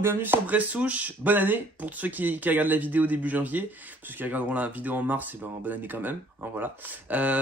bienvenue sur Bressouche, bonne année pour tous ceux qui regardent la vidéo début janvier, pour ceux qui regarderont la vidéo en mars, et ben bonne année quand même, hein, voilà.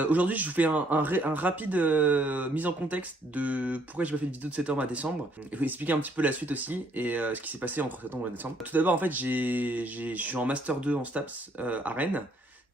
Aujourd'hui je vous fais un rapide mise en contexte de pourquoi j'ai pas fait de vidéo de septembre à décembre, et vous expliquer un petit peu la suite aussi, et ce qui s'est passé entre septembre et décembre. Tout d'abord en fait je suis en Master 2 en STAPS à Rennes,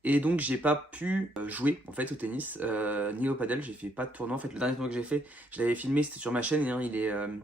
et donc j'ai pas pu jouer en fait au tennis, ni au paddle, j'ai fait pas de tournoi, en fait le dernier tournoi que j'ai fait, je l'avais filmé, c'était sur ma chaîne, et hein,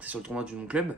c'est sur le tournoi du Mon Club.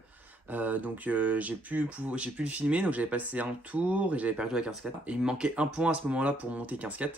J'ai pu le filmer, donc j'avais passé un tour et j'avais perdu à 15-4. Et il me manquait un point à ce moment-là pour monter 15-4.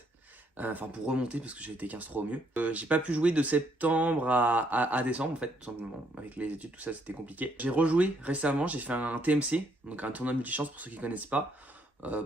Enfin pour remonter parce que j'ai été 15-3 au mieux. J'ai pas pu jouer de septembre à décembre en fait, tout simplement. Avec les études, tout ça c'était compliqué. J'ai rejoué récemment, j'ai fait un TMC, donc un tournoi multichance pour ceux qui connaissent pas.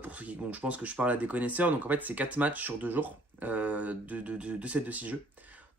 Pour ceux qui, bon, je pense que je parle à des connaisseurs, donc en fait c'est 4 matchs sur 2 jours, 2 sets de 6 jeux.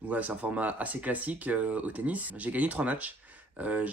Donc voilà, c'est un format assez classique au tennis. J'ai gagné 3 matchs. Alors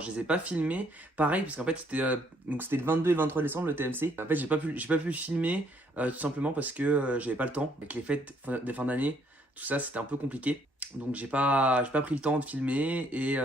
je les ai pas filmés, pareil, parce qu'en fait c'était le 22 et le 23 décembre le TMC. En fait, j'ai pas pu le filmer tout simplement parce que j'avais pas le temps. Avec les fêtes des fins d'année, tout ça c'était un peu compliqué. Donc j'ai pas pris le temps de filmer et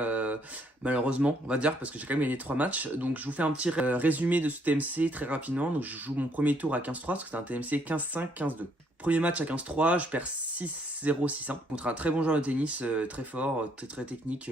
malheureusement, on va dire, parce que j'ai quand même gagné 3 matchs. Donc je vous fais un petit résumé de ce TMC très rapidement. Donc je joue mon premier tour à 15-3 parce que c'était un TMC 15-5, 15-2. Premier match à 15-3, je perds 6-0, 6-1 contre un très bon joueur de tennis, très fort, très technique.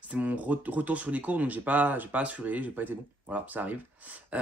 C'était mon retour sur les cours, donc j'ai pas assuré, j'ai pas été bon. Voilà, ça arrive.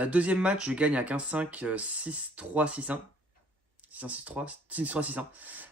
Deuxième match, je gagne à 15-5, 6-3, 6-1. 6-1, 6-3, 6-3,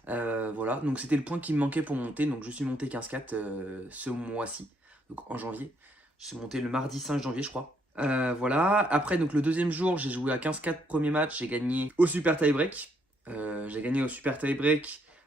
6-1. Voilà, donc c'était le point qui me manquait pour monter. Donc je suis monté 15-4 ce mois-ci, donc en janvier. Je suis monté le mardi 5 janvier, je crois. Voilà, après donc le deuxième jour, j'ai joué à 15-4, premier match, j'ai gagné au super tie-break.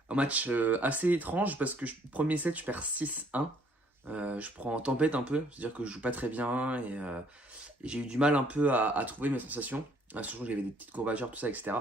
Un match assez étrange parce que premier set, je perds 6-1. Je prends en tempête un peu, c'est-à-dire que je joue pas très bien et j'ai eu du mal un peu à trouver mes sensations. Surtout que j'avais des petites courbatures, tout ça, etc.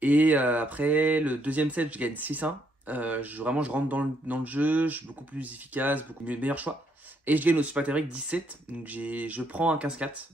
Et après le deuxième set, je gagne 6-1. Vraiment, je rentre dans le jeu, je suis beaucoup plus efficace, beaucoup meilleur choix. Et je gagne au Super Tie-Break 17, donc je prends un 15-4.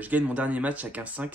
Je gagne mon dernier match à 15-5,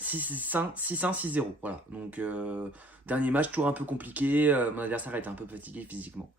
6-1, 6-0. Voilà, donc dernier match, toujours un peu compliqué. Mon adversaire était un peu fatigué physiquement.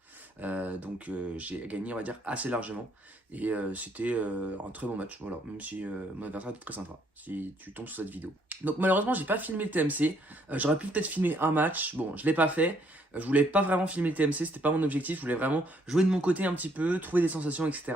J'ai gagné, on va dire, assez largement. Et c'était un très bon match, voilà, même si mon adversaire était très sympa, si tu tombes sur cette vidéo. Donc malheureusement, j'ai pas filmé le TMC. J'aurais pu peut-être filmer un match, bon, je l'ai pas fait. Je voulais pas vraiment filmer le TMC, c'était pas mon objectif. Je voulais vraiment jouer de mon côté un petit peu, trouver des sensations, etc.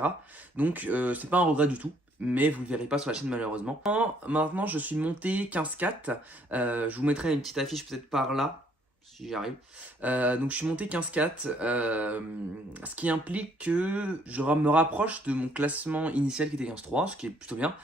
Donc c'est pas un regret du tout. Mais vous le verrez pas sur la chaîne malheureusement. Maintenant, je suis monté 15-4. Je vous mettrai une petite affiche peut-être par là, si j'y arrive. Donc je suis monté 15-4, ce qui implique que je me rapproche de mon classement initial qui était 15-3, ce qui est plutôt bien.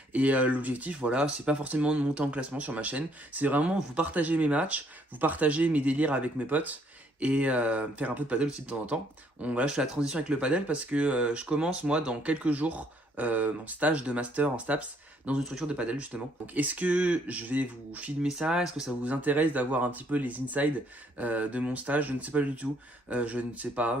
Et l'objectif, voilà, c'est pas forcément de monter en classement sur ma chaîne, c'est vraiment vous partager mes matchs, vous partager mes délires avec mes potes et faire un peu de paddle aussi de temps en temps. Voilà, je fais la transition avec le paddle parce que je commence moi dans quelques jours mon stage de master en STAPS dans une structure de paddle justement. Donc est-ce que je vais vous filmer ça? Est-ce que ça vous intéresse d'avoir un petit peu les insides de mon stage? Je ne sais pas du tout. Je ne sais pas,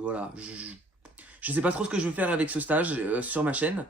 voilà. Je sais pas trop ce que je veux faire avec ce stage sur ma chaîne.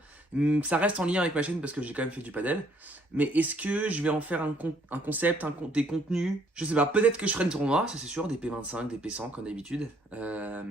Ça reste en lien avec ma chaîne parce que j'ai quand même fait du paddle. Mais est-ce que je vais en faire un concept, des contenus? Je sais pas, peut-être que je ferai une tournoi, ça c'est sûr, des P25, des P100 comme d'habitude,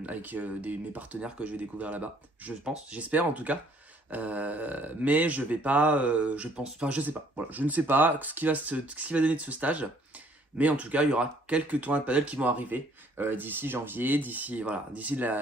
avec mes partenaires que je vais découvrir là-bas. Je pense, j'espère en tout cas. Mais je vais pas, je pense, enfin je sais pas, voilà, je ne sais pas ce qui va donner de ce stage, mais en tout cas il y aura quelques tournois de paddle qui vont arriver d'ici janvier,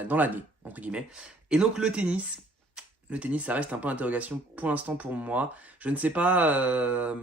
dans l'année entre guillemets. Et donc le tennis ça reste un peu d'interrogation pour l'instant pour moi. Je ne sais pas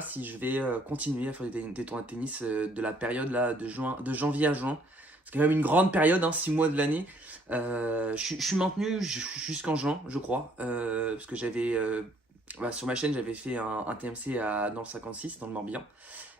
si je vais continuer à faire des tournois de tennis de la période là de janvier à juin. C'est quand même une grande période, hein, 6 mois de l'année. Je suis maintenu jusqu'en juin, je crois, parce que sur ma chaîne, j'avais fait un TMC dans le 56, dans le Morbihan,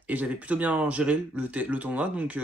et j'avais plutôt bien géré le tournoi. Donc,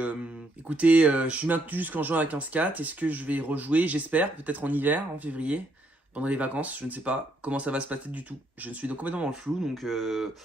écoutez, je suis maintenu jusqu'en juin à 15-4. Est-ce que je vais rejouer? J'espère, peut-être en hiver, en février, pendant les vacances. Je ne sais pas comment ça va se passer du tout. Je suis donc complètement dans le flou, donc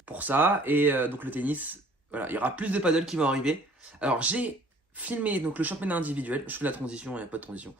pour ça. Et donc le tennis, voilà, il y aura plus de paddle qui vont arriver. Alors, j'ai filmé donc le championnat individuel. Je fais la transition, il n'y a pas de transition.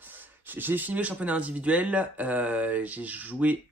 J'ai filmé le championnat individuel, j'ai joué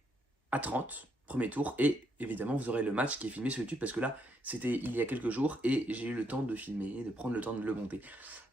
à 30, premier tour, et évidemment vous aurez le match qui est filmé sur YouTube parce que là c'était il y a quelques jours et j'ai eu le temps de filmer, de prendre le temps de le monter.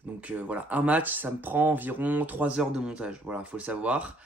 Donc voilà, un match ça me prend environ 3 heures de montage, voilà, faut le savoir.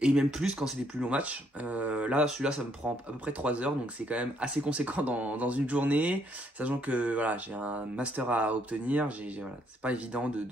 Et même plus quand c'est des plus longs matchs. Là, celui-là, ça me prend à peu près 3 heures, donc c'est quand même assez conséquent dans une journée, sachant que voilà, j'ai un master à obtenir, voilà, c'est pas évident de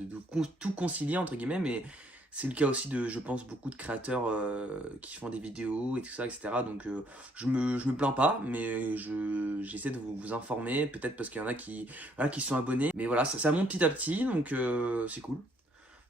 tout concilier, entre guillemets, mais c'est le cas aussi de, je pense, beaucoup de créateurs qui font des vidéos et tout ça, etc. Donc je me plains pas, mais j'essaie de vous informer, peut-être parce qu'il y en a qui, voilà, qui sont abonnés, mais voilà, ça monte petit à petit, donc c'est cool.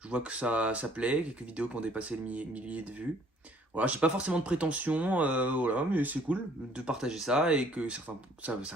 Je vois que ça plaît, quelques vidéos qui ont dépassé le millier de vues. Voilà, j'ai pas forcément de prétention, voilà, mais c'est cool de partager ça et que ça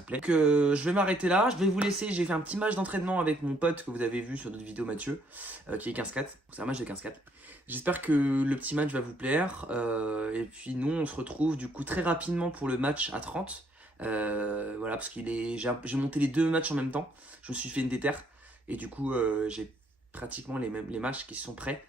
plaît. Donc, je vais m'arrêter là, je vais vous laisser. J'ai fait un petit match d'entraînement avec mon pote que vous avez vu sur d'autres vidéos, Mathieu, qui est 15-4. C'est un match de 15-4. J'espère que le petit match va vous plaire. Et puis nous, on se retrouve du coup très rapidement pour le match à 30. Voilà, parce j'ai monté les deux matchs en même temps. Je me suis fait une déterre. Et du coup, j'ai pratiquement les matchs qui sont prêts.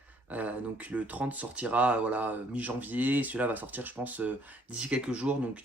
Donc le 30 sortira voilà, mi-janvier, et celui-là va sortir je pense d'ici quelques jours, donc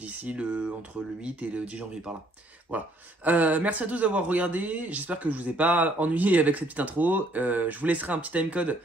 entre le 8 et le 10 janvier par là. Voilà. Merci à tous d'avoir regardé, j'espère que je vous ai pas ennuyé avec cette petite intro. Je vous laisserai un petit timecode,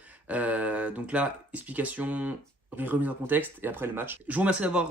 donc là, explication, remise en contexte et après le match. Je vous remercie d'avoir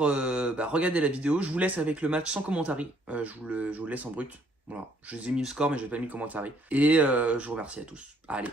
regardé la vidéo, je vous laisse avec le match sans commentaire, je vous le laisse en brut. Voilà, je vous ai mis le score mais je n'ai pas mis le commentaire. Et je vous remercie à tous. Allez.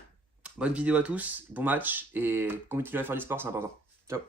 Bonne vidéo à tous, bon match et continuez à faire du sport, c'est important. Ciao.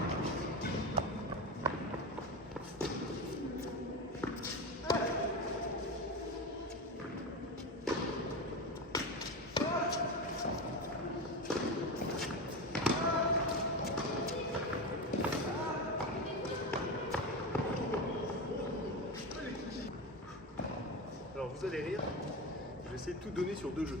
sur 2 jeux.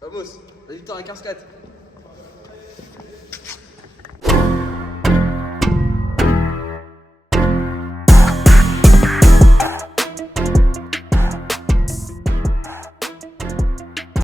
Vamos, la victoire à 15-4.